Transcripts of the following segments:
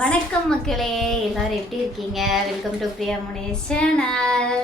வணக்கம் மக்களே, எல்லோரும் எப்படி இருக்கீங்க? Welcome to Priya Munesh channel.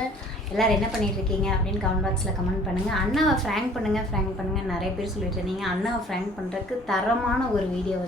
எல்லோரும் என்ன பண்ணிட்டு இருக்கீங்க அப்படின்னு கமெண்ட் பாக்ஸில் கமெண்ட் பண்ணுங்கள். அண்ணாவை ஃப்ராங்க் பண்ணுங்கள் நிறைய பேர் சொல்லிட்டு இருந்தீங்க. அண்ணாவை ஃப்ராங்க் பண்ணுறதுக்கு தரமான ஒரு வீடியோ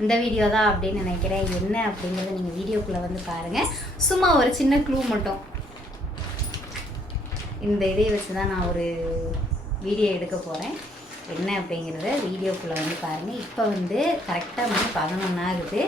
இந்த வீடியோ தான் அப்படின்னு நினைக்கிறேன். என்ன அப்படிங்கிறத நீங்கள் வீடியோக்குள்ளே பாருங்கள். சும்மா ஒரு சின்ன க்ளூ மட்டும், இந்த இதை வச்சு தான் நான் ஒரு வீடியோ எடுக்க போகிறேன். என்ன அப்படிங்கிறத வீடியோக்குள்ளே பாருங்கள். இப்போ கரெக்டாக 11 ஆகுது.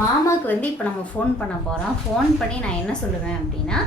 மாமாவுக்கு இப்போ நம்ம ஃபோன் பண்ண போகிறோம். ஃபோன் பண்ணி நான் என்ன சொல்லுவேன் அப்படின்னா,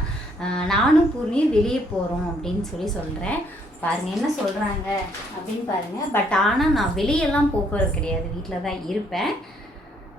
நானும் பூர்ணியும் வெளியே போகிறோம் அப்படின்னு சொல்கிறேன். பாருங்கள் என்ன சொல்கிறாங்க அப்படின்னு பாருங்கள். பட் ஆனால் நான் வெளியெல்லாம் போகிறது கிடையாது, வீட்டில் தான் இருப்பேன்.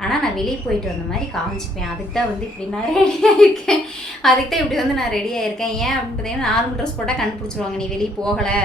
ஆனால் நான் வெளியே போயிட்டு வந்த மாதிரி காமிச்சிப்பேன். அதுக்கு தான் இப்படி நான் ரெடியாக இருக்கேன். அதுக்கு தான் இப்படி நான் ரெடியாக இருக்கேன். ஏன் அப்படின்னு பார்த்தீங்கன்னா, நார்மல் ட்ரெஸ் போட்டால் கண்டுபிடிச்சிருவாங்க, நீ வெளியே போகலை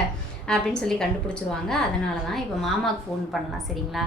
அப்படின்னு சொல்லி கண்டுபிடிச்சிருவாங்க. அதனால தான் இப்போ மாமாவுக்கு ஃபோன் பண்ணலாம். சரிங்களா?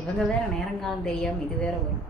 இவங்க வேற நேரங்காலம் தெரியாமல் இது வேற வரும்.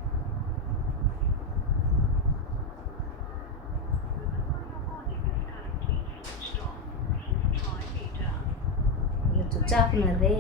சுவிட்ச் ஆஃப் பண்ணதே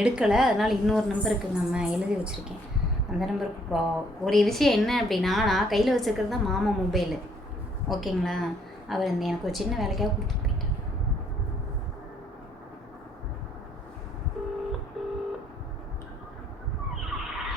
எடுக்கலை. அதனால் இன்னொரு நம்பருக்கு நம்ம எழுதி வச்சுருக்கேன். அந்த நம்பருக்கு ஒரு விஷயம் என்ன அப்படின்னா, நான் கையில் வச்சுருக்கிறது தான் மாமா மொபைலு. ஓகேங்களா? அவர் எனக்கு ஒரு சின்ன வேலைக்காக கொடுத்துட்டு போயிட்டார்.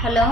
ஹலோ,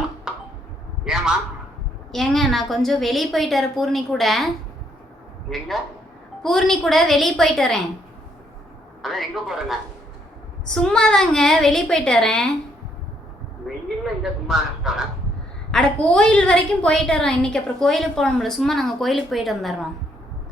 ஏங்க நான் கொஞ்சம் வெளியே போயிட்டு வரேன். பூர்ணி கூட வெளியே போயிட்டு வரேன். சும்மா தாங்க வெளியே போயிட்டு வரேன். அட கோயில் வரைக்கும் போயிட்டு வரோம் இன்னைக்கு. அப்புறம் கோயிலுக்கு போகணும்ல, சும்மா நாங்கள் கோயிலுக்கு போயிட்டு வந்துடுறோம்.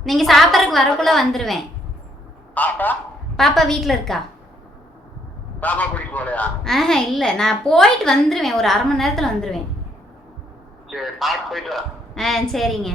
நீங்கள் சாப்பிட்றதுக்கு வரக்குள்ள வந்துடுவேன். பாப்பா வீட்டில் இருக்கா? ஆஹா இல்லை, நான் போயிட்டு வந்துடுவேன். ஒரு 1/2 மணி நேரத்தில் வந்துடுவேன். சரிங்க,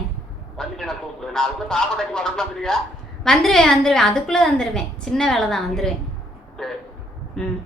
வந்துடுவேன். அதுக்குள்ளே வந்துடுவேன். சின்ன வேலை தான், வந்துடுவேன். ம்,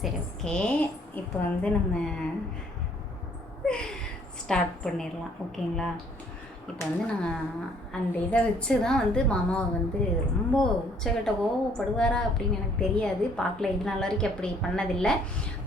சரி, ஓகே. இப்போ நம்ம ஸ்டார்ட் பண்ணிடலாம். ஓகேங்களா? இப்போ நான் அந்த இதை வச்சு தான் மாமாவை ரொம்ப உச்சக்கட்ட கோவப்படுவாரா அப்படின்னு எனக்கு தெரியாது. பார்க்கல, இது நாள் வரைக்கும் அப்படி பண்ணதில்லை.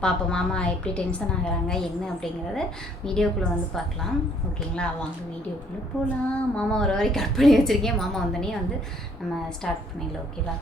பாப்பா மாமா எப்படி டென்ஷன் ஆகிறாங்க என்ன அப்படிங்கிறத வீடியோக்குள்ளே பார்க்கலாம். ஓகேங்களா? வாங்க வீடியோக்குள்ளே போகலாம். மாமா வர வரைக்கும் கட் பண்ணி வச்சுருக்கேன். மாமா வந்தோடனே நம்ம ஸ்டார்ட் பண்ணிடலாம். ஓகேவா?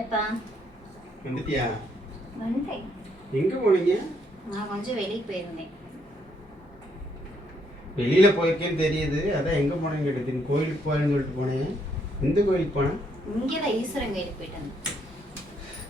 ஏப்பா வந்துட்டியா? வந்துட்டேன். எங்க போனீங்க? நான் கொஞ்சம் வெளியே போயிருந்தேன். வெளியில போயிருக்கேன்னு தெரியுது. அதான் எங்க போனேன்னு கேட்டேன். கோயிலுக்கு போறேன்னு சொல்லிட்டு போனேன். எந்த கோயிலுக்கு போனேன்? இங்கேதான் ஈஸ்வரன் கோயிலுக்கு போயிட்டு வந்தேன்.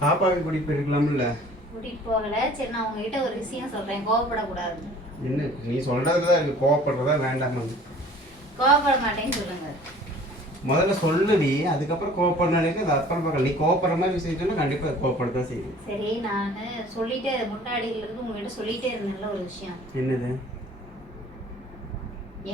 பாப்பாவை கூட்டிட்டு போயிருக்கலாம்ல? கூட்டிட்டு போகல. சரி, நான் உங்ககிட்ட ஒரு விஷயம் சொல்றேன், கோவப்படக்கூடாது. என்ன நீ சொல்றதுதான் இருக்கு, கோவப்படுறதா வேண்டாமா? கோவப்பட மாட்டேன்னு சொல்லுங்க. முதல்ல சொல்லுடி, அதுக்கப்புறம் கோவப்படணும். அது அப்புறம் பார்க்கலாம். நீ கோவப்படுற மாதிரி விஷயம் சொன்னா கண்டிப்பா கோவப்படத்தான் செய்யும். சரி, நான் சொல்லிட்டே முன்னாடியில இருந்து உங்ககிட்ட சொல்லிட்டே இருந்தேன்ல ஒரு விஷயம். என்னது?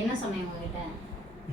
என்ன சொன்னேன் உங்ககிட்ட?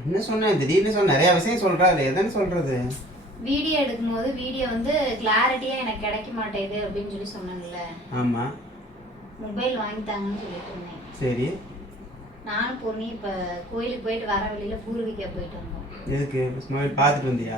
என்ன சொன்னேன்? திடீர்னு சொன்ன நிறைய விஷயம் சொல்றாரு. எதன்னு சொல்றது? வீடியோ எடுக்கும்போது வீடியோ கிளாரிட்டியா எனக்கு கிடைக்க மாட்டேங்குது அப்படின்னு சொல்லி சொன்னேன்ல. ஆமா, மொபைல் வாங்கிட்டாங்கன்னு சொல்லிட்டு இருந்தேன். சரி, நானும் பொண்ணு இப்ப கோயிலுக்கு போயிட்டு வர வழியில பூர்விகா போயிட்டு வந்தோம். எதுக்கு? மொபைல் பார்த்துட்டு வந்தியா?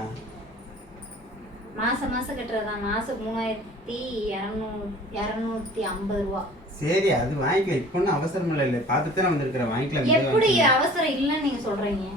மாசம் கட்டுறதான். மாசம் 3250 ரூபா. சரி, அது வாங்கிக்கலாம். இப்போ ஒன்றும் அவசரம் இல்லை. பார்த்துட்டு தான் வந்திருக்கிறேன், வாங்கிக்கலாம். எப்படி அவசரம் இல்லைன்னு நீங்க சொல்றீங்க?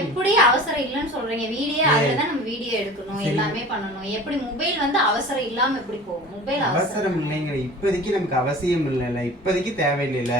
எப்படி அவசரம் இல்லைன்னு சொல்றீங்க? வீடியோ அதுலதான் நம்ம வீடியோ எடுக்கணும், எல்லாமே பண்ணணும். எப்படி மொபைல் அவசரம் இல்லாம எப்படி போகும்? மொபைல் அவசரம் இல்லைங்கிற. இப்போதைக்கு நமக்கு அவசியம் இல்லைல்ல, இப்போதைக்கு தேவையில்லைல.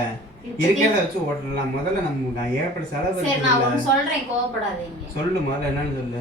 இருக்கிறத வச்சு ஓட்டலாம். முதல்ல நம்ம ஏற்பட செலவு. சரி, நான் ஒன்னு சொல்றேன், கோவப்படாதீங்க. சொல்லு, முதல்ல என்னன்னு சொல்லு.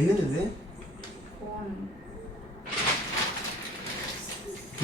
என்னது இது? போன்.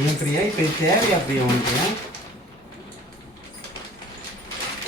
ஏன் பிரியா, இப்போ தேவையா பிரியா உனக்கு?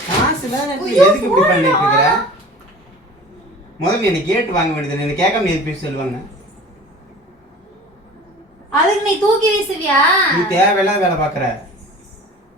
காசு வேற எதுக்கு இப்படி பண்ணிட்டு இருக்கிற? முதல்ல என்னை கேட்டு வாங்க வேண்டியது. என்னை கேட்காம எது பேசி சொல்லுவாங்க? அதுக்கு நீ தூக்கி வீசுவியா? நீ தேவையில்லாத வேலை பாக்குற.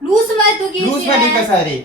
லூஸ் மாதிரி தூக்கி லூஸ் மாதிரி பேசாதே.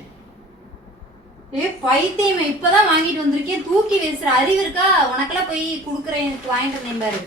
பைத்தியமே, இப்பதான் வாங்கிட்டு வந்திருக்கேன், தூக்கி வீசுற அறிவு இருக்கா உனக்கெல்லாம்? போய் குடுக்குறேன், வாங்கிட்டு வந்தேன் பாரு.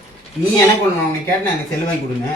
நீ எனக்கு ஒண்ணு உனக்கு கேட்டா எனக்கு செல்லு வாங்கி கொடுங்க.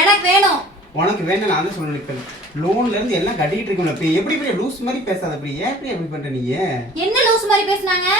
எனக்கு வேணும். உனக்கு வேணும் நான் தான் சொல்றேன். இப்ப லோன்ல இருந்து எல்லாம் கட்டிட்டு இருக்கணும். இப்ப எப்படி லூஸ் மாதிரி பேசாத. எப்படி பண்ற நீ? என்ன லூஸ் மாதிரி பேசுனாங்க?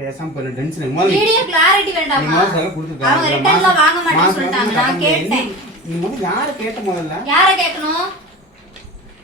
பேசாம போற டென்ஷன். வீடியோ கிளாரிட்டி வேண்டாமா? நீ முதல்ல கொடுத்துட்டாங்க. அவங்க ரிட்டர்ன்ல வாங்க மாட்டேன்னு சொல்லிட்டாங்க. நான் கேட்டேன். நீ முதல்ல யார கேட்ட? முதல்ல யார கேட்கணும்?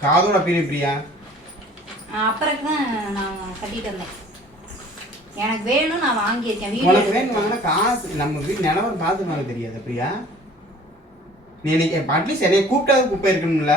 காதோட பிரியா. அப்புறம் தான் நான் கட்டிட்டு வந்தேன். எனக்கு வேணும், நான் வாங்கியிருக்கேன். வீடியோ உனக்கு வேணும் வாங்கினா காசு நம்ம வீட்டு நிலவரம் பார்த்து வாங்க தெரியாது பிரியா. நீ எனக்கு அட்லீஸ்ட் என்னைய கூப்பிட்டாது குப்பை இருக்கணும்ல.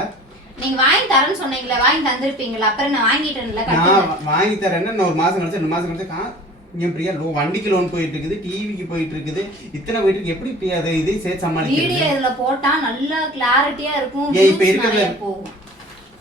நீங்க வாங்கி தரேன்னு சொன்னீங்களா? வாங்கி தந்திருப்பீங்களா? அப்புறம் நான் வாங்கிட்டேன்ல. நான் வாங்கி தரேன்னா இன்னும் 1 மாசம் கழிச்சு 2 மாசம் கழிச்சு ஏன் பிரியா வண்டிக்கு லோன் போயிட்டு இருக்குது, டிவிக்கு போயிட்டு இருக்குது, இத்தனை போயிட்டு இருக்கு. எப்படி பிரியா அதை இதே சேர்த்து சமாளிக்கிறது? வீடியோ இதுல போட்டா நல்லா கிளாரிட்டியா இருக்கும். இப்ப இருக்கிறது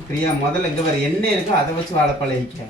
பிரியா முதல்ல இங்க வேற என்ன இருக்கோ அதை வச்சு வாழ பழகிக்க.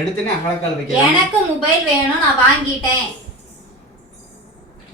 எடுத்துனே அகலக்கால் வைக்க. எனக்கு மொபைல் வேணும், நான் வாங்கிட்டேன்.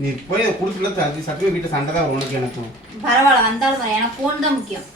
நீ போய் கொடுத்துல சத்தியமா வீட்டை சண்டை தான் உனக்கு எனக்கும். பரவாயில்ல, வந்தாலும் எனக்கு போன் தான் முக்கியம்.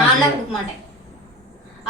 நான் கொடுக்க மாட்டேன்.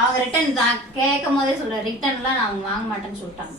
அவங்க ரிட்டர்ன் தான் கேட்கும் போதே சொல்றேன், ரிட்டர்ன்லாம் நான் அவங்க வாங்க மாட்டேன்னு சொல்லிட்டாங்க.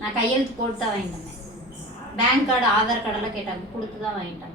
நான் கையெழுத்து போட்டு தான் வாங்கிட்டு வந்தேன். பேங்க் கார்டு, ஆதார் கார்டெல்லாம் கேட்டாங்க, கொடுத்து தான் வாங்கிட்டாங்க.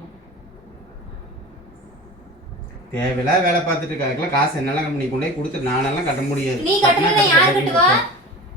தேவையில்லா வேலை பார்த்துட்டு இருக்காங்கலாம். காசு என்னெல்லாம் நீ கொண்டு போய் கொடுத்து நானெல்லாம் கட்ட முடியாது. நீ கட்டலன்னா யார் கட்டுவா?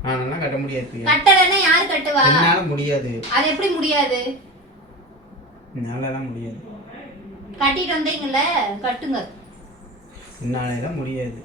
நானெல்லாம் கட்ட முடியாது. கட்டலன்னா யார் கட்டுவா? என்னால முடியாது. அது எப்படி முடியாது? என்னாலலாம் முடியாது. கட்டிட்டு வந்தீங்கல்ல, கட்டுங்க. என்னாலலாம் முடியாது.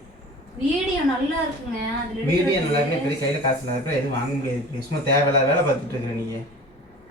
வீடியோ நல்லா இருக்குங்க. அதுல வீடியோ நல்லா இருக்கு. பெரிய கையில காசு இல்லாத எதுவும் வாங்க முடியாது. சும்மா தேவையில்லாத வேலை பார்த்துட்டு இருக்க நீங்க.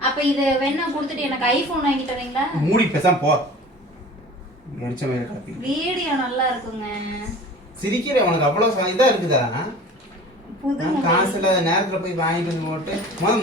அப்ப இது வேணா கொடுத்துட்டு எனக்கு ஐபோன் வாங்கி தரீங்களா? மூடி பேசாம போ. எரிச்ச மேல காப்பி. வீடியோ நல்லா இருக்குங்க. சிரிக்கிற உனக்கு அவ்வளவு இதா இருக்குதா? புது காசு இல்லாத நேரத்துல போய் வாங்கிட்டு வந்து போட்டு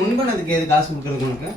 முன்பனதுக்கு எது காசு கொடுக்கறது உனக்கு?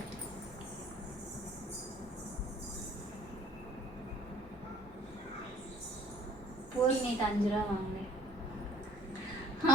போய் நீ 5 ரூபா வாங்கினேன்.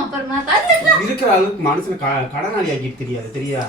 அப்புறமா தந்துக்கலாம். இருக்கிற அளவுக்கு மனசுல கடனாளி ஆக்கிட்டு தெரியாது தெரியா?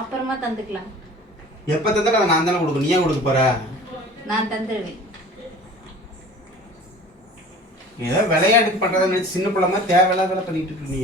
அப்புறமா தந்துக்கலாம். எப்ப தந்தாலும் நான் தானே கொடுக்க. நீயே கொடுக்க போற? நான் தந்துடுவேன். ஏதோ விளையாட்டு பண்றத நினைச்சு சின்ன பிள்ளை மாதிரி தேவையில்லாத வேலை பண்ணிட்டு இருக்கு. நீ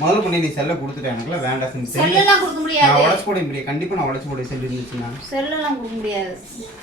முதல்ல பண்ணி நீ செல்ல கொடுத்துட்டேன். எனக்குலாம் வேண்டாம். செல்லெல்லாம் கொடுக்க முடியாது. நான் உடச்சு போட முடியாது. கண்டிப்பா நான் உடச்சு போடுவேன். செல்லு இருந்துச்சுன்னா செல்லெல்லாம் கொடுக்க முடியாது.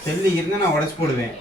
செல்லு இருந்தா நான் உடச்சு போடுவேன்.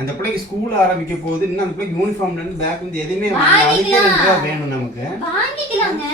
அந்த பிள்ளைக்கு ஸ்கூல் ஆரம்பிக்க போகுது. இன்னும் அந்த பிள்ளைக்கு யூனிஃபார்ம்ல இருந்து பேக் வந்து எதுவுமே அதுக்கே 2 ரூபா வேணும் நமக்கு. வாங்கிக்கலாங்க.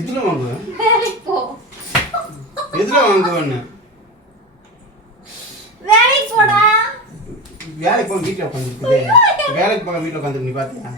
எதுல வாங்குவ? வேலைக்கு போ. எதுல வாங்குவன்னு? வேலைக்கு போடா. வேலைக்கு போக வீட்டுல உட்காந்துருக்குது. வேலைக்கு போக வீட்டுல உட்காந்துருக்கு. நீ பாத்தியா?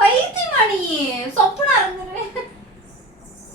பைத்தியமானி சொப்பனா இருந்துருவேன்.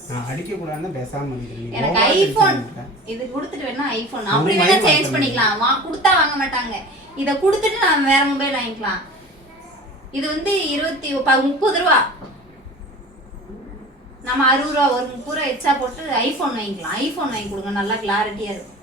நான் அடிக்க கூடாதுன்னு பேசாம இருக்கேன். எனக்கு ஐபோன் இது கொடுத்துட்டு வேணா ஐபோன் அப்படி வேணா சேஞ்ச் பண்ணிக்கலாம். கொடுத்தா வாங்க மாட்டாங்க. இத கொடுத்துட்டு நான் வேற மொபைல் வாங்கிக்கலாம். இது வந்து 30 ரூபா. நம்ம 60 ரூபா ஒரு 30 ரூபா எக்ஸ்ட்ரா போட்டு ஐபோன் வாங்கிக்கலாம். ஐபோன் வாங்கி கொடுங்க, நல்லா கிளாரிட்டியா இருக்கும்.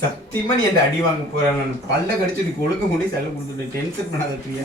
சத்தியமா நீ என்ன அடி வாங்க போற? நான் பல்ல கடிச்சு நீ ஒழுக்க முடியும் செலவு கொடுத்துட்டு டென்ஷன் பண்ணாத பிரியா.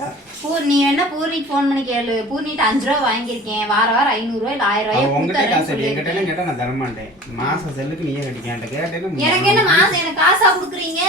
நீ வேணா பூர்ணிக்கு ஃபோன் பண்ணி கேளு. பூர்ணிட்டு 5 ரூபா வாங்கியிருக்கேன். வாரம் 500 ரூபாய் இல்ல 1000 ரூபாய் உங்ககிட்ட காசு என்கிட்ட கேட்டா நான் தர மாட்டேன். மாசம் செல்லுக்கு நீயே கட்டிக்க கேட்டேன்னு. எனக்கு என்ன மாசம் எனக்கு காசா கொடுக்குறீங்க?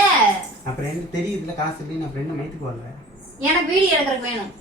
அப்புறம் எனக்கு தெரியுதுல காசு இல்லைன்னு. நான் ஃப்ரெண்ட் மைத்துக்கு வரல. எனக்கு வீடியோ எடுக்கிறதுக்கு வேணும்.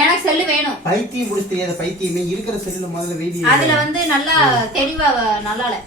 எனக்கு செல்லு வேணும். பைத்தியம் முடிச்சு தெரியாத பைத்தியமே இருக்கிற செல்லுல முதல்ல வீடியோ அதுல வந்து நல்லா தெளிவா நல்லா இல்ல.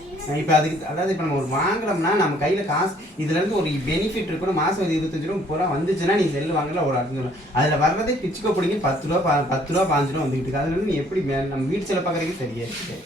இப்ப அதுக்கு அதாவது இப்ப நம்ம ஒரு வாங்கலாம்னா நம்ம கையில காசு இதுல இருந்து ஒரு பெனிஃபிட் இருக்கணும். மாசம் 25 ரூபா 30 ரூபா வந்துச்சுன்னா நீ செல்லு வாங்கல ஒரு அர்த்தம் இல்லை. அதுல வர்றதே பிச்சுக்கோ பிடிங்க 10 ரூபா 5 ரூபா வந்துகிட்டு இருக்கு. அதுல இருந்து நீ எப்படி நம்ம வீட்டு செலவு பாக்குறதுக்கு சரியா இருக்கு.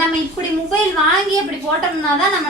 நம்ம இப்படி மொபைல் வாங்கி இப்படி போட்டோம்னா தான் நம்ம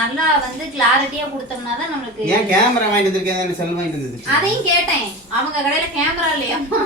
நல்லா வந்து கிளாரிட்டியா கொடுத்தோம்னா தான் நம்மளுக்கு. ஏன் கேமரா வாங்கிட்டு வந்திருக்கேன் செல் வாங்கிட்டு வந்திருக்கு? அதையும் கேட்டேன். அவங்க கடையில கேமரா இல்லையாம்மா?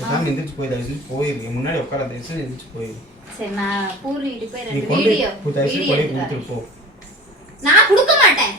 எல்லாம் எந்திரிச்சு போயிருக்கு. முன்னாடி உட்கார எந்திரிச்சு போயிருக்கு. சரி நான் பூர்ணிட்டு போய் 2 வீடியோ கொடுத்துட்டு போ. நான் கொடுக்க மாட்டேன்.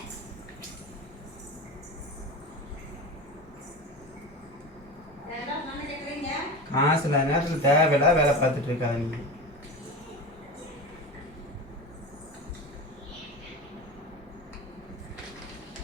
காசுல நேரத்துல தேவையில்லாத வேலை பார்த்துட்டு இருக்காது.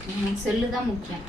நீ எனக்கு செல்லு தான் முக்கியம்.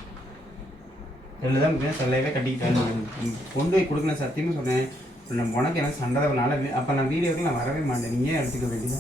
செல்லு தான் முக்கியம். செல்லவே கட்டிக்கிட்டேன். கொண்டு போய் கொடுக்கணும் சத்தியமாக சொன்னேன். நம்ம உனக்கு எனக்கு சண்டை அப்போ நான் வீடியோக்கு நான் வரவே மாட்டேன். நீ ஏன் எடுத்துக்க வேண்டியது?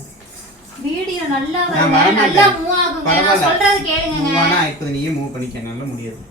வீடியோ நல்லா வருங்க, நல்லா மூவ் ஆகுங்க. நான் சொல்றது கேளுங்க. மூவானா இப்போ நீயே மூவ் பண்ணிக்க. நல்லா முடியாது.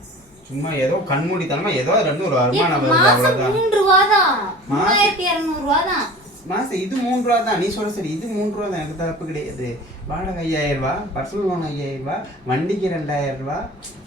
சும்மா ஏதோ கண்மூடித்தனமா ஏதோ ரெண்டு ஒரு வருமானம் வருது அவ்வளவுதான். 3 ரூபா தான். 3200 ரூபா தான். மாசம் இது 3 ரூபா தான். நீ சொல்ற சரி, இது 3 ரூபா தான். எனக்கு தப்பு கிடையாது. வாடகை 5000 ரூபா, பர்சனல் லோன் 5000 ரூபா, வண்டிக்கு 2000 ரூபா.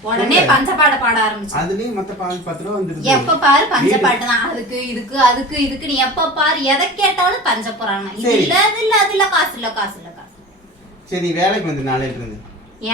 உடனே பஞ்சபாட பாட ஆரம்பிச்சு. அதுலயும் மத்த 10 ரூபா வந்துருது. எப்ப பாரு பஞ்சபாட்டு தான். அதுக்கு இதுக்கு அதுக்கு இதுக்கு நீ எப்ப பாரு எதை கேட்டாலும் பஞ்ச போறாங்க. இல்ல இல்ல அதுல காசு இல்ல காசு இல்ல காசு. சரி வேலைக்கு வந்து நாளையில இருந்து.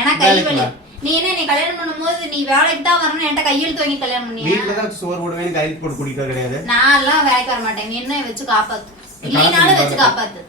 எனக்கு கைவலி. நீ என்ன நீ கல்யாணம் பண்ணும்போது நீ வேலைக்கு தான் வரணும் என்கிட்ட கையெழுத்து வாங்கி கல்யாணம் பண்ணியா? வீட்டுல தான் சோறு போடுவேன், கையெழுத்து போட்டு கூட்டிட்டு வர கிடையாது. நான் எல்லாம் வேலைக்கு வர மாட்டேன். நீ என்ன வச்சு காப்பாத்து. இல்லைனாலும் வச்சு காப்பாத்து.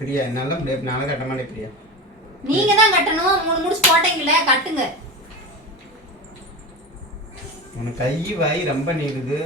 பிரியா நல்லா நாளை கட்ட மாட்டேன் பிரியா. நீங்க தான் கட்டணும். 3 முடிச்சு போட்டீங்கல்ல கட்டுங்க. உனக்கு கை வாய் ரொம்ப நீடுது.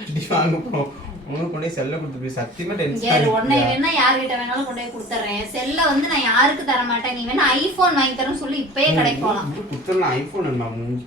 அடி வாங்க போ. உனக்கு கொண்டே செல்ல கொடுத்து போய் சத்தியமா டென்ஷன். உடனே வேணா யார்கிட்ட வேணாலும் கொண்டே கொடுத்துறேன். செல்ல வந்து நான் யாருக்கு தர மாட்டேன். நீ வேணா ஐபோன் வாங்கி தரேன்னு சொல்லி இப்பயே கடைக்கு போலாம். குடுத்துறலாம் ஐபோன் என்ன மூஞ்சி.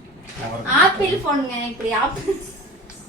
ஆப்பிள் போனுங்க. இப்படி ஆப்பிள்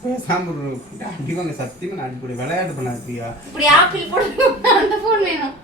பேசாம அடி வாங்க சத்தியமா நான் அடி விளையாட்டு பண்ணாது பிரியா. இப்படி ஆப்பிள் போட்டு அந்த போன் வேணும்.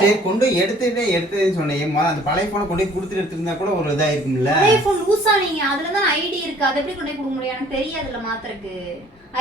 சரி கொண்டு எடுத்தேன்னு சொன்னேன். அந்த பழைய போனை கொண்டு போய் கொடுத்துட்டு எடுத்துருந்தா கூட ஒரு இதா இருக்கும்ல. பழைய போன் லூசா நீங்க அதுல தான் ஐடி இருக்கு. அதை எப்படி கொண்டு போய் கொடுக்க முடியும்? எனக்கு தெரியாதுல மாத்திரக்கு.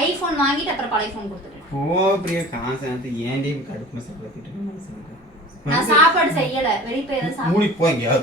ஐபோன் வாங்கிட்டு அப்புறம் பழைய போன் கொடுத்துட்டேன். ஓ பிரியா காசு வந்து ஏன்டே கடுப்பு சாப்பிட்டு நான் சாப்பாடு செய்யல. வெளிய போய் ஏதாவது சாப்பிடு. மூடி போங்க.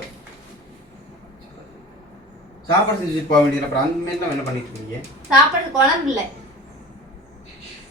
சாப்பாடு செஞ்சுட்டு போக வேண்டியது. அப்புறம் அந்த மாதிரி என்ன பண்ணிட்டு இருக்கீங்க? சாப்பாடு குழம்பு இல்ல.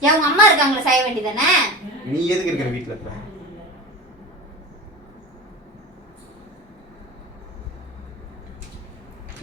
ஏன் உங்க அம்மா இருக்காங்களா செய்ய வேண்டியதானே? நீ எதுக்கு இருக்கிற வீட்டுல இருக்க?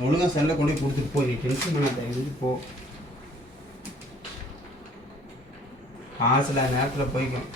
ஒழுங்கா செல்ல கொண்டு போய் கொடுத்துட்டு போ. நீ டென்ஷன் பண்ணாத. இருந்து போ. காசுல நேரத்துல போய்க்கும்.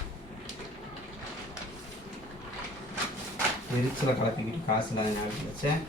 எரிச்சல கலப்பிக்கிட்டு காசுல நேரத்தில் வச்சேன்.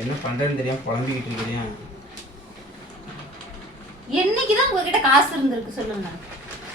என்ன பண்றேன்னு தெரியாம புலம்பிக்கிட்டு இருக்கிறியா? என்னைக்குதான் உங்ககிட்ட காசு இருந்திருக்கு சொல்லுங்க.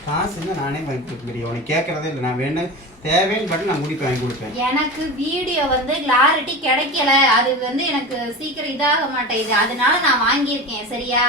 காசு இருந்தா நானே வாங்கி கொடுக்க. உனக்கு கேட்கறதே இல்லை. நான் வேணும் தேவைன்னு பட்டு நான் முடிப்பு வாங்கி கொடுப்பேன். எனக்கு வீடியோ வந்து கிளாரிட்டி கிடைக்கல. அது வந்து எனக்கு சீக்கிரம் இதாக மாட்டேங்குது. அதனால நான் வாங்கியிருக்கேன். சரியா?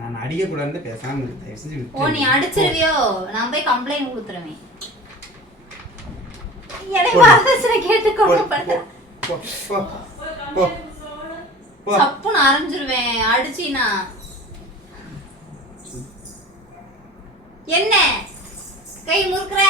நான் அடிக்க கூடாதுன்னு பேசாம இருக்கேன். ஓ நீ அடிச்சிருவியோ? நான் போய் கம்ப்ளைண்ட் கொடுத்துருவேன். எனக்கு வரதட்சணை கேட்டு கொண்டு பண்றேன். சப்புன்னு அரைஞ்சிருவேன் அடிச்சினா. என்ன கை முறுக்குற?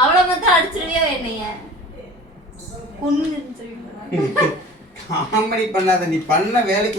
அவ்வளவு மாத்திரம் அடிச்சிருவியோ என்னைய? காமெடி பண்ணாத. நீ பண்ண வேலைக்கு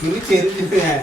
குறிச்சு எரிஞ்சிருக்கேன்.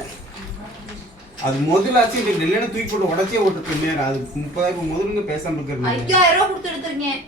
அது முதலாச்சு இல்லைன்னா தூக்கி போட்டு உடச்சே ஓட்டுருக்கேன். அது 30,000 முதலுங்க பேசாம இருக்கிறேன். 5000 ரூபாய் கொடுத்து எடுத்துருக்கேன்.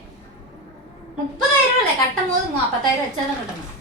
30,000 இல்ல கட்டும் போது 10,000 வச்சாதான் கட்டணும்.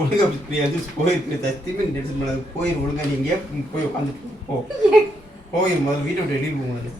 ஒழுங்கா போயிருக்கு. சத்தியமே டென்ஷன் பண்ணாது. போயிரு ஒழுங்கா. நீ எங்கேயா போய் உட்காந்து போ. போயிரு முதல்ல வீட்டை விட்டு வெளியே போகுது.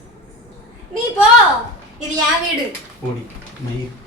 நீ போ. இது என் வீடு. ஓடி மயிர்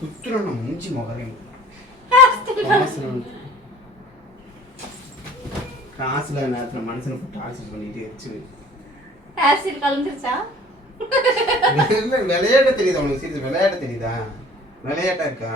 குத்துறோம் மூஞ்சி முகரையும். காசுல நேரத்துல மனுஷனை போட்டு ஆசிட் பண்ணிட்டு வச்சு ஆசிட் கலந்துருச்சா? விளையாட தெரியுதா உனக்கு? சீரியஸ் விளையாட தெரியுதா? விளையாட்டா இருக்கா?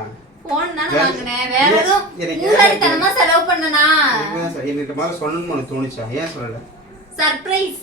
போன் தான வாங்குனேன். வேற எதுவும் மூலரித்தனமா செலவு பண்ணனா? எனக்கு மாதிரி சொல்லணும்னு உனக்கு தோணுச்சா? ஏன் சொல்லல? சர்ப்ரைஸ்.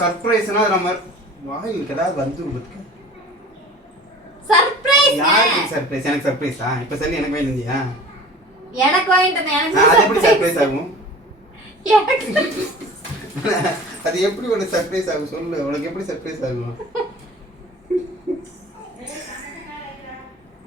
சர்ப்ரைஸ்னா நம்ம வாயிலுக்கு ஏதாவது வந்துருக்கு. சர்ப்ரைஸ். யாருக்கு சர்ப்ரைஸ்? எனக்கு சர்ப்ரைஸா? இப்ப சரி எனக்கு வேணும்யா? எனக்கு வாங்கிட்டேன். எனக்கு அது எப்படி சர்ப்ரைஸ் ஆகும்? எனக்கு அது எப்படி ஒரு சர்ப்ரைஸ் ஆகும் சொல்லு. உனக்கு எப்படி சர்ப்ரைஸ் ஆகும்?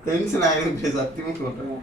டென்ஷன் ஆயிடும். சத்தியமா சொல்றேன்.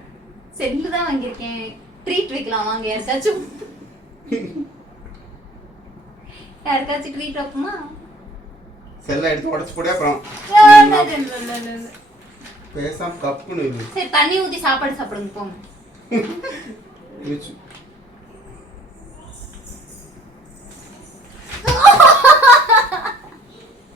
செல்லு தான் வாங்கியிருக்கேன். ட்ரீட் வைக்கலாம் வாங்க. யாருக்காச்சும் ட்ரீட் வைப்போமா? செல்ல எடுத்து உடச்சு போட. அப்புறம் பேசாம கப்புன்னு இருக்கு. சரி தண்ணி ஊத்தி சாப்பாடு சாப்பிடுங்க போங்க.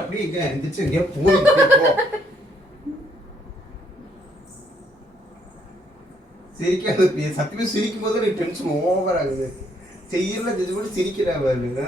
அப்படியே எந்திரிச்சு எங்கேயா போய் சிரிக்காத சத்தியமே சிரிக்கும் போது எனக்கு டென்ஷன் ஓவர் ஆகுது. செய்யல செஞ்சு கூட சிரிக்கிறா பாருங்க.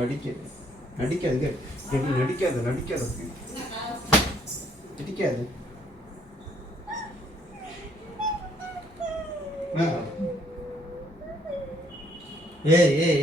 நடிக்காது நடிக்காது நடிக்காது நடிக்காது நடிக்காது.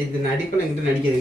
இது நடிப்பில் எங்கிட்ட நடிக்காது.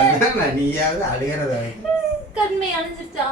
அதான் நீயாவது அழுகிறத கண்மை அழிஞ்சிருச்சா?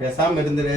பேசாம இருந்துரு.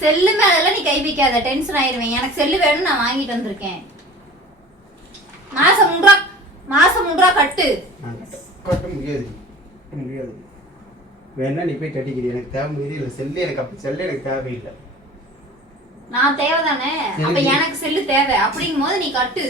செல்லு மேல நீ கை வைக்காத, டென்ஷன் ஆயிருவேன். எனக்கு செல்லு வேணும், நான் வாங்கிட்டு வந்திருக்கேன். மாசம் 3 ரூபா கட்டு. கட்ட முடியாது முடியாது. வேணா நீ போய் கட்டிக்கிற. எனக்கு தேவை முடியாது. இல்லை செல்லு எனக்கு அப்படி செல்லு எனக்கு தேவையில்லை. நான் தேவைதானே? அப்ப எனக்கு செல்லு தேவை. அப்படிங்கும் போது நீ கட்டு.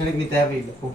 எனக்கு நீ தேவையில்லை போ.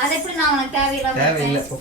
அது எப்படி நான் உனக்கு தேவையில்லை போ.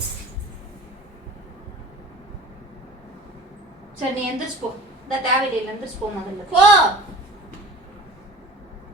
சரி நீ எந்திரிச்சு போ. இந்த தேவையில்லை, எந்திரிச்சு போ. முதல்ல போ.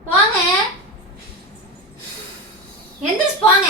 போங்க, எந்திரிச்சு போங்க.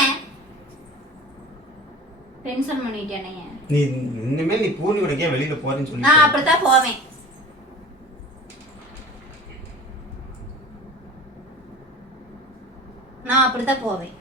டென்ஷன் பண்ணிட்டேனே. நீ இனிமேல் நீ பூனி உடைக்க வெளியில போறேன்னு சொல்லி நான் அப்படித்தான் போவேன். நான் அப்படித்தான் போவேன்.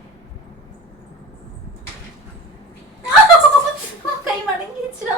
கை மடங்கிடுச்சுடா.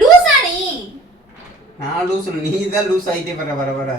லூசா நீ? நான் லூஸ், நீ தான் லூஸ் ஆகிட்டே வர வர வர.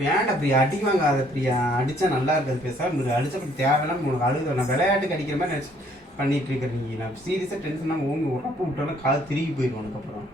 வேண்டாம் பிரியா, அடி வாங்காத பிரியா. அடிச்சா நல்லா இருக்காது. பேசாம அடிச்சப்படி தேவையில்லாம உனக்கு அழுது. நான் விளையாட்டுக்கு அடிக்கிற மாதிரி நினச்சி பண்ணிட்டு இருக்கிற நீ. நான் சீரியஸாக டென்ஷனாக ஓங்கி ஒரு அப்பு விட்டாலும் கால் திரும்பி போயிடும் உனக்கு. அப்புறம்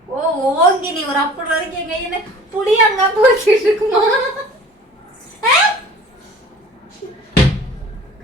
ஓங்கி நீ ஒரு அப்படி வரைக்கும் கையில புளியங்க போச்சுட்டு இருக்குமா?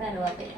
கருவாப்பே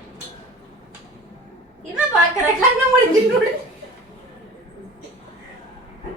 என்ன பாக்குற? கண்ணு மூடி தின்னுடு.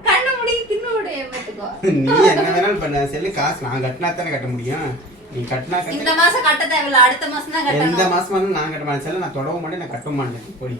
கண்ணு மூடி தின்னுடு. ஏமாத்துக்கோ. நீ என்ன வேணாலும் பண்ண. செல்லு காசு நான் கட்டினா தானே கட்ட முடியும். நீ கட்டினா இந்த மாசம் கட்ட தேவையில்ல, அடுத்த மாசம் தான் கட்டணும். எந்த மாசம் வேணும் நான் கட்ட மாட்டேன். செல்ல நான் தொடவும் மாட்டேன், நான் கட்ட மாட்டேன். போடி.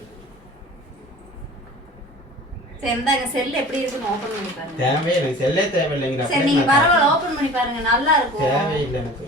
சரி இந்தாங்க செல் எப்படி இருக்குன்னு ஓபன் பண்ணி பாருங்க. தேவையே எனக்கு செல்லே தேவையில்லைங்கிற. சரி நீங்க பரவாயில்ல ஓபன் பண்ணி பாருங்க, நல்லா இருக்கும். தேவையில்லை எனக்கு.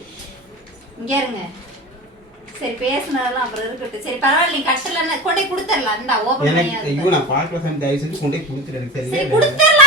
இங்க இருங்க. சரி பேசுனதெல்லாம் அப்புறம் இருக்கட்டும். சரி பரவாயில்ல, நீ கட்டலன்னா கொண்டே கொடுத்துடலாம். இந்த ஓபன் பண்ணி ஐயோ நான் பார்க்கல சாமி, தயவு செஞ்சு கொண்டே கொடுத்துரு. எனக்கு சரி செல்லே கொடுத்துடலாம்.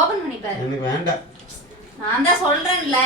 ஓபன் பண்ணி பாரு. எனக்கு வேண்டாம். நான் தான் சொல்றேன்ல.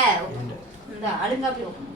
இந்த அழுங்காப்பி ஓபன்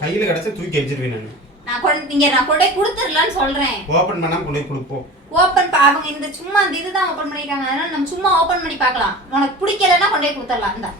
கையில கிடைச்சா தூக்கி அடிச்சிருவேன் நான். நான் கொண்டே கொடுத்துடலான்னு சொல்றேன். ஓபன் பண்ணாம கொண்டே கொடுப்போம். ஓபன் அவங்க இந்த சும்மா அந்த இதுதான் ஓபன் பண்ணிருக்காங்க. அதனால நம்ம சும்மா ஓபன் பண்ணி பார்க்கலாம். உனக்கு பிடிக்கலன்னா கொண்டே கொடுத்துடலாம். இந்த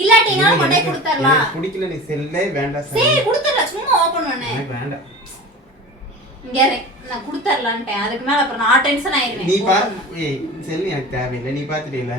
இல்லாட்டினா கொண்டே கொடுத்துடலாம். பிடிக்கல நீ செல்லே வேண்டாம். சரி கொடுத்துடலாம், சும்மா ஓபன் பண்ணு. எனக்கு வேண்டாம். இங்க நான் கொடுத்துடலான்ட்டேன். அதுக்கு மேல அப்புறம் நான் டென்ஷன் ஆயிருவேன். நீ பாத்து செல் எனக்கு தேவையில்லை. நீ பாத்துட்டீல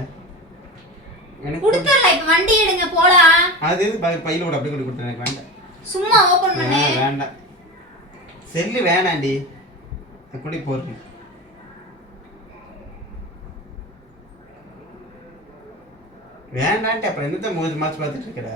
எனக்கு கொடுத்துடலாம். இப்ப வண்டி எடுங்க போலாம். அது பையில கூட அப்படியே கொடுத்துட்டேன். எனக்கு வேண்டாம். சும்மா ஓபன் பண்ணு. வேண்டாம் செல்லு வேணாண்டி. நான் கொண்டு போறேன். வேண்டான்ட்டு அப்புறம் என்னத்த மூணு மாசம் பார்த்துட்டு இருக்கடா.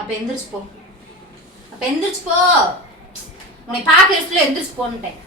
அப்ப எந்திரிச்சு போ. அப்ப எந்திரிச்சு போ. உன்னை பார்க்க இடத்துல எந்திரிச்சு போன்ட்டேன்.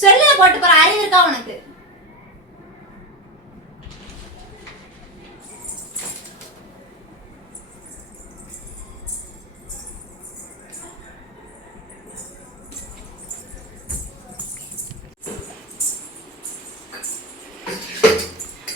செல்லுல போட்டு போற அறிவு இருக்கா உனக்கு?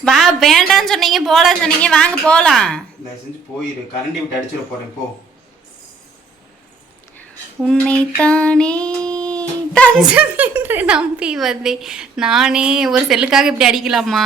வா, வேண்டான்னு சொன்னீங்க, போலான்னு சொன்னீங்க, வாங்க போலாம். நான் செஞ்சு போயிரு. கரண்டி விட்டு அடிச்சிட போறேன் போ. உன்னைத்தானே தஞ்சம் என்று நம்பி வந்தேன் நானே. ஒரு செல்லுக்காக இப்படி அடிக்கலாமா?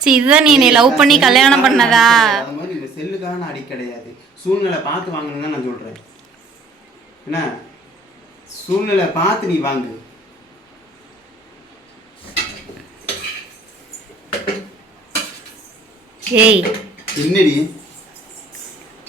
சரி இதுதான் நீ என்னை லவ் பண்ணி கல்யாணம் பண்ணதா? அது மாதிரி இந்த செல்லுக்காக நான் அடி கிடையாது. சூழ்நிலை பார்த்து வாங்கணும்னு நான் சொல்றேன். என்ன சூழ்நிலை பார்த்து நீ வாங்கு. ஏய் என்னடி?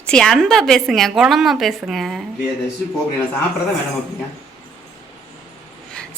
சரி அன்பா பேசுங்க, குணமா பேசுங்க. நான் சாப்பிட்றதா வேணாமா பிரியா?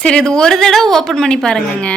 சரி இது ஒரு தடவை ஓப்பன் பண்ணி பாருங்க.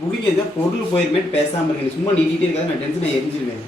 பிடிக்க பொருள் போயிருமே பேசாம இருக்கேன். சும்மா நீட்டிகிட்டே இருக்காது. நான் டென்ஷன் எரிஞ்சிருவேன்.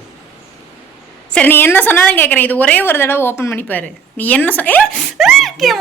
சரி நீ என்ன சொன்னாலும் கேட்குறேன். இது ஒரே ஒரு தடவை ஓப்பன் பண்ணி பாரு. நீ என்ன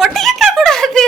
ஒட்டிக்க கூடாது.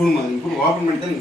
குடுமா நீ ஓபன் பண்ணி தான் நீ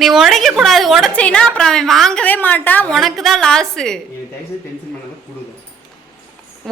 நீ உடைக்க கூடாது. உடைச்சேன்னா அப்புறம் அவன் வாங்கவே மாட்டான். உனக்கு தான் லாஸு. எனக்கு தயவு செய்து டென்ஷன் பண்ணாத குடுங்க.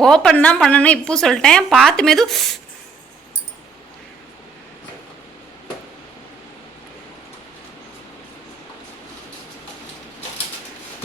ஓப்பன் தான் பண்ணணும். இப்போ சொல்லிட்டேன். பார்த்து மெது.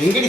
எங்கடி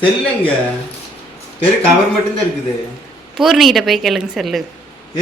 செல்லுங்க வெறும் கவர் மட்டும்தான் இருக்குது. பூர்ணிகிட்ட போய் கேளுங்க செல்லு.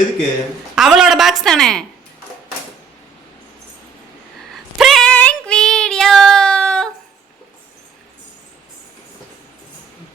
எதுக்கு? அவளோட பாக்ஸ் தானே. பிராங்க் வீடியோ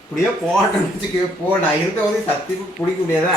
இப்படியே போட்டேன்னு வச்சுக்கவே போ. நான் இருக்க போது சத்தியமா பிடிக்க முடியாத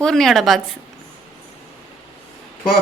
பூர்ணியோட பாக்ஸ். போ.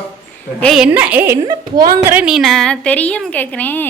என்ன போங்கற நீ? நான் தெரியும் கேக்குறேன்.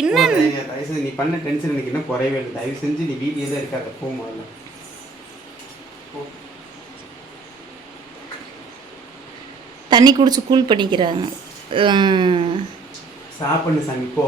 என்ன நீ பண்ண டென்ஷன் எனக்கு இன்னும் குறையவே இல்லை. தயவு செஞ்சு நீ வீடியோ தான் இருக்காத. போ முதல்ல. தண்ணி குடிச்சு கூல் பண்ணிக்கிறாங்க. சாப்பிடு சாமி போ.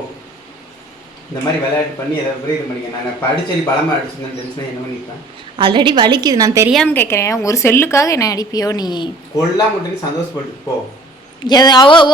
இந்த மாதிரி விளையாட்டு பண்ணி எதை இது பண்ணிக்க. நாங்கள் படிச்சடி பலமாக அடிச்சுருந்தேன் டென்ஷனாக என்ன பண்ணிப்பேன். ஆல்ரெடி வலிக்குது. நான் தெரியாமல் கேட்குறேன். ஒரு செல்லுக்காக என்ன அடிப்பியோ நீ? கொல்லா மட்டும் சந்தோஷப்பட்டு போ.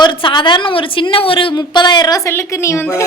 ஒரு சாதாரண ஒரு சின்ன ஒரு 30,000 ரூபா செல்லுக்கு நீ வந்து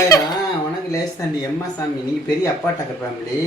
உனக்கு லேஸ் தாண்டி. எம்மா சாமி நீங்க பெரிய அப்பா டக்கர் ஃபேமிலி.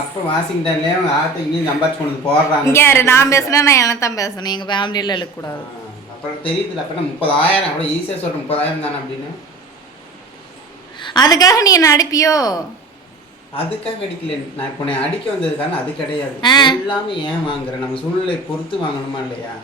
அப்பா வாஷிங்டன்லேயே அவங்க ஆட்டை இங்கேயும் சம்பாரிச்சு கொண்டு போடுறாங்க. இங்கே நான் பேசுனா நான் என்ன தான் பேசணும். எங்கள் ஃபேமிலியில் இழுக்கக்கூடாது. அப்புறம் தெரியுதுல. அப்போ 30,000 அவ்வளோ ஈஸியாக சொல்கிறேன். 30,000 தானே அப்படின்னு. அதுக்காக நீ என்ன அடிப்பியோ? அதுக்காக அடிக்கல. நான் இப்போ அடிக்க வந்ததுக்கான அது கிடையாது. எல்லாமே ஏன் வாங்குறேன்? நம்ம சூழ்நிலை பொறுத்து வாங்கணுமா இல்லையா?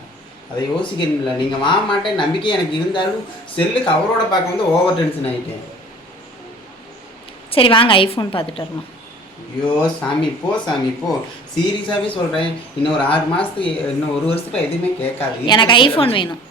அதை யோசிக்கணும்ல. நீங்கள் வாங்க மாட்டேன் நம்பிக்கை எனக்கு இருந்தாலும் செல்லுக்கு அவரோட பார்க்க வந்து ஓவர் டென்ஷன் ஆகிட்டேன். சரி வாங்க ஐஃபோன் பார்த்துட்டு வரணும். ஐயோ சாமி போ சாமி போ. சீரியஸாகவே சொல்கிறேன். இன்னும் ஒரு 6 மாதத்துக்கு இன்னும் 1 வருஷத்துக்கு எதுவுமே கேட்காது. எனக்கு ஐஃபோன் வேணும்.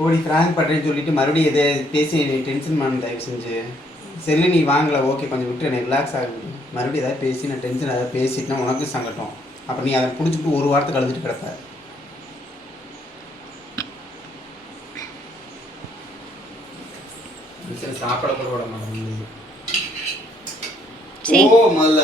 போடி ஃப்ராங்க் பண்ணுறேன்னு சொல்லிட்டு மறுபடியும் எதை பேசி டென்ஷன் பண்ண. தயவு செஞ்சு செல்லு நீ வாங்கலை ஓகே கொஞ்சம் விட்டு எனக்கு ரிலாக்ஸ் ஆகுது. மறுபடியும் ஏதாவது பேசி நான் டென்ஷன் ஏதாவது பேசிட்டுனா உனக்கு சங்கட்டம். அப்புறம் நீ அதை பிடிச்சிட்டு 1 வாரத்துக்கு அழுதுட்டு கிடப்ப. சாப்பிட கூட விட மாட்டேன். முதல்ல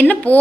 என்ன போ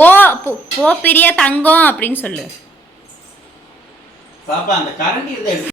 போ பெரிய தங்கம் அப்படின்னு சொல்லு. பாப்பா அந்த கரண்ட் இருந்தா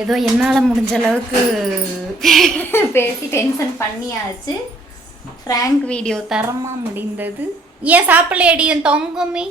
ஏதோ என்னால் முடிஞ்ச அளவுக்கு பேசி டென்ஷன் பண்ணியாச்சு. ஃப்ராங்க் வீடியோ தரமாக முடிந்தது. ஏன் சாப்பிடலையடி என் தொங்குமே?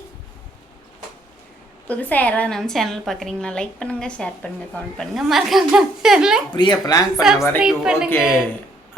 புதுசாக யாராவது நம்ம சேனல் பார்க்குறீங்களா? லைக் பண்ணுங்கள், ஷேர் பண்ணுங்கள், கமெண்ட் பண்ணுங்கள், மறக்காம சேனலை பிரியா ஃப்ராங்க் பண்ண வரைக்கும் ஓகே.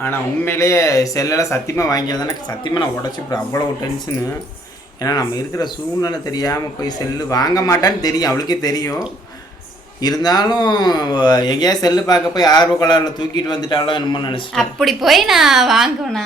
ஆனால் உண்மையிலேயே செல்லெல்லாம் சத்தியமாக வாங்கியிருந்தானே சத்தியமாக நான் உடச்சிப்பேன். அவ்வளோ டென்ஷனு. ஏன்னா நம்ம இருக்கிற சூழ்நிலை தெரியாமல் போய் செல்லு வாங்க மாட்டான்னு தெரியும். அவளுக்கே தெரியும். இருந்தாலும் எங்கேயா செல்லு பார்க்க போய் ஆர்வ கலரில் தூக்கிட்டு வந்துட்டாலும் என்னமோ நினச்சிட்டேன். அப்படி போய் நான் வாங்குவேனா?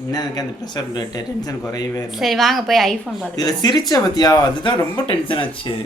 இன்னும் எனக்கு அந்த ப்ரெஷர் டென்ஷன் குறையவே இல்லை. சரி வாங்க போய் ஐஃபோன் பார்த்து. இதில் சிரிச்ச பத்தியா? அதுதான் ரொம்ப டென்ஷன் ஆச்சு.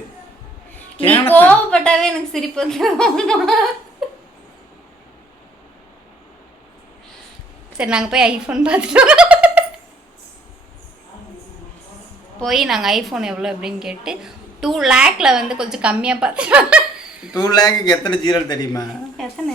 நீ கோவப்பட்டாவே எனக்கு சிரிப்பு வந்துடும். சரி நாங்கள் போய் ஐஃபோன் பார்த்துட்டோம். போய் நாங்கள் ஐஃபோன் எவ்வளோ அப்படின்னு கேட்டு 2 lakhல வந்து கொஞ்சம் கம்மியாக பார்த்துட்டோம். 2 lakhக்கு எத்தனை ஜீரோ தெரியுமா? எத்தனை?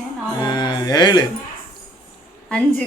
7 5.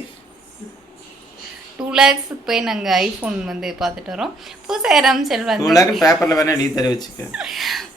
2 lakhs போய் நாங்கள் ஐஃபோன் வந்து பார்த்துட்டு வரோம். புதுசாக நம்ம சேனல் 2 lakh பேப்பரில் வேணா நீ தர வச்சுக்க.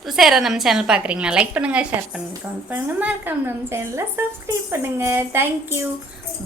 புதுசாக நம்ம சேனல் பார்க்குறீங்களா? லைக் பண்ணுங்கள், ஷேர் பண்ணுங்கள், கமெண்ட் பண்ணுங்கள், மறக்காம நம்ம சேனலில் சப்ஸ்கிரைப் பண்ணுங்கள். தேங்க்யூ.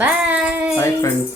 Bye friends.